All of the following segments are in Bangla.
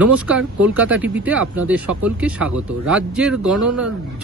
নমস্কার, কলকাতা টিভিতে আপনাদের সকলকে স্বাগত। রাজ্যের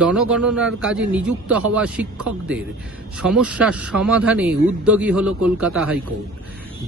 জনগণনার কাজে নিযুক্ত হওয়া শিক্ষকদের সমস্যার সমাধানে উদ্যোগী হল কলকাতা হাইকোর্ট।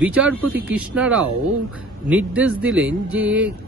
বিচারপতি কৃষ্ণা রাও নির্দেশ দিলেন যে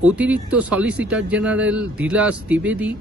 অতিরিক্ত সলিসিটর জেনারেল ধীরাজ দ্বিবেদী,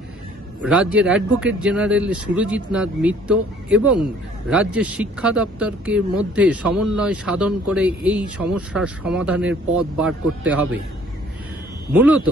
রাজ্যের অ্যাডভোকেট জেনারেল সুরজিৎ নাথ মিত্র এবং রাজ্যের শিক্ষা দপ্তরকে মধ্যে সমন্বয় সাধন করে এই সমস্যার সমাধানের পথ বার করতে হবে। মূলত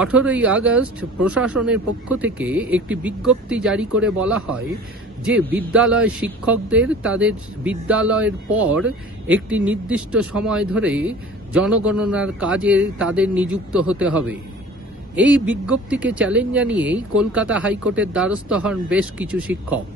18ই আগস্ট প্রশাসনের পক্ষ থেকে একটি বিজ্ঞপ্তি জারি করে বলা হয় যে বিদ্যালয় শিক্ষকদের তাদের বিদ্যালয়ের পর একটি নির্দিষ্ট সময় ধরে জনগণনার কাজে তাদের নিযুক্ত হতে হবে। এই বিজ্ঞপ্তিকে চ্যালেঞ্জ জানিয়েই কলকাতা হাইকোর্টের দ্বারস্থ হন বেশ কিছু শিক্ষক।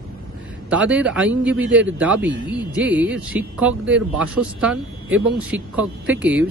তাদের আইনজীবীদের দাবি যে শিক্ষকদের বাসস্থান এবং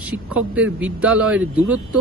শিক্ষকদের বিদ্যালয়ের দূরত্ব,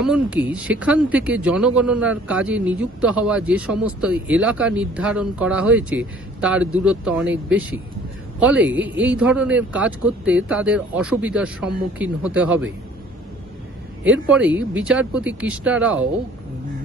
এমনকি সেখান থেকে জনগণনার কাজে নিযুক্ত হওয়া যে সমস্ত এলাকা নির্ধারণ করা হয়েছে তার দূরত্ব অনেক বেশি। ফলে এই ধরনের কাজ করতে তাদের অসুবিধার সম্মুখীন হতে হবে। এরপরেই বিচারপতি কৃষ্ণা রাও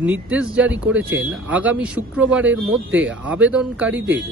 নির্দেশ জারি করেছেন আগামী শুক্রবারের মধ্যে আবেদনকারীদের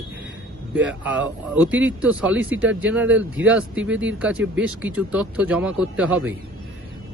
অতিরিক্ত সলিসিটর জেনারেল ধীরাজ দ্বিবেদীর কাছে বেশ কিছু তথ্য জমা করতে হবে।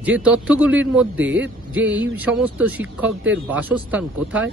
যে তথ্যগুলির মধ্যে যে এই সমস্ত শিক্ষকদের বাসস্থান কোথায়,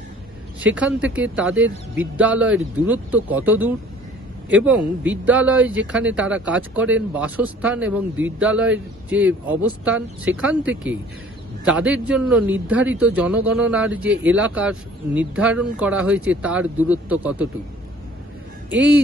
সেখান থেকে তাদের বিদ্যালয়ের দূরত্ব কত দূর, এবং বিদ্যালয় যেখানে তারা কাজ করেন বাসস্থান এবং বিদ্যালয়ের যে অবস্থান সেখান থেকে তাদের জন্য নির্ধারিত জনগণনার যে এলাকা নির্ধারণ করা হয়েছে তার দূরত্ব কতটুকু, এই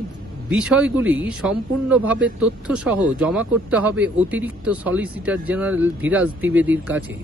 বিষয়গুলি সম্পূর্ণভাবে তথ্যসহ জমা করতে হবে অতিরিক্ত সলিসিটর জেনারেল ধীরাজ দ্বিবেদীর কাছে।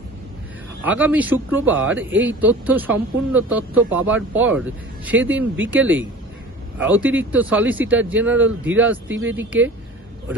আগামী শুক্রবার এই সম্পূর্ণ তথ্য পাবার পর সেদিন বিকেলেই অতিরিক্ত সলিসিটর জেনারেল ধীরাজ দ্বিবেদীকে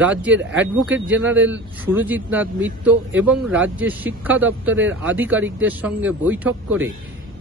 রাজ্যের অ্যাডভোকেট জেনারেল সুরজিৎ নাথ মিত্র এবং রাজ্যের শিক্ষা দপ্তরের আধিকারিকদের সঙ্গে বৈঠক করে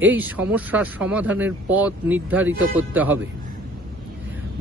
এই সমস্যার সমাধানের পথ নির্ধারিত করতে হবে।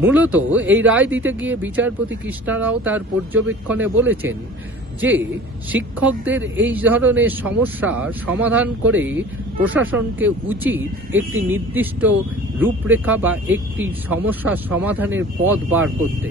মূলত এই রায় দিতে গিয়ে বিচারপতি কৃষ্ণা রাও তার পর্যবেক্ষণে বলেছেন যে শিক্ষকদের এই ধরনের সমস্যা সমাধান করে প্রশাসনকে উচিত একটি নির্দিষ্ট রূপরেখা বা একটি সমস্যার সমাধানের পথ বার করতে।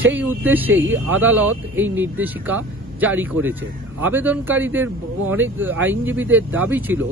সেই উদ্দেশ্যেই আদালত এই নির্দেশিকা জারি করেছে। আবেদনকারীদের অনেক আইনজীবীদের দাবি ছিল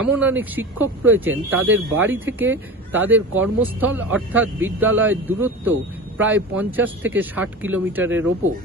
এমন অনেক শিক্ষক রয়েছেন তাদের বাড়ি থেকে তাদের কর্মস্থল অর্থাৎ বিদ্যালয়ের দূরত্ব প্রায় 50 থেকে 60 কিলোমিটারের ওপর।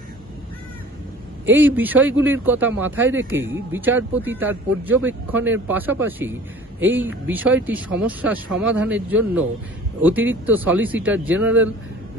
এই বিষয়গুলির কথা মাথায় রেখেই বিচারপতি তার পর্যবেক্ষণের পাশাপাশি এই বিষয়টি সমস্যার সমাধানের জন্য অতিরিক্ত সলিসিটর জেনারেল,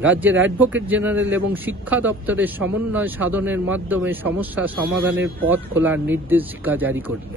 রাজ্যের অ্যাডভোকেট জেনারেল এবং শিক্ষা দপ্তরের সমন্বয় সাধনের মাধ্যমে সমস্যা সমাধানের পথ খোলার নির্দেশিকা জারি করলেন।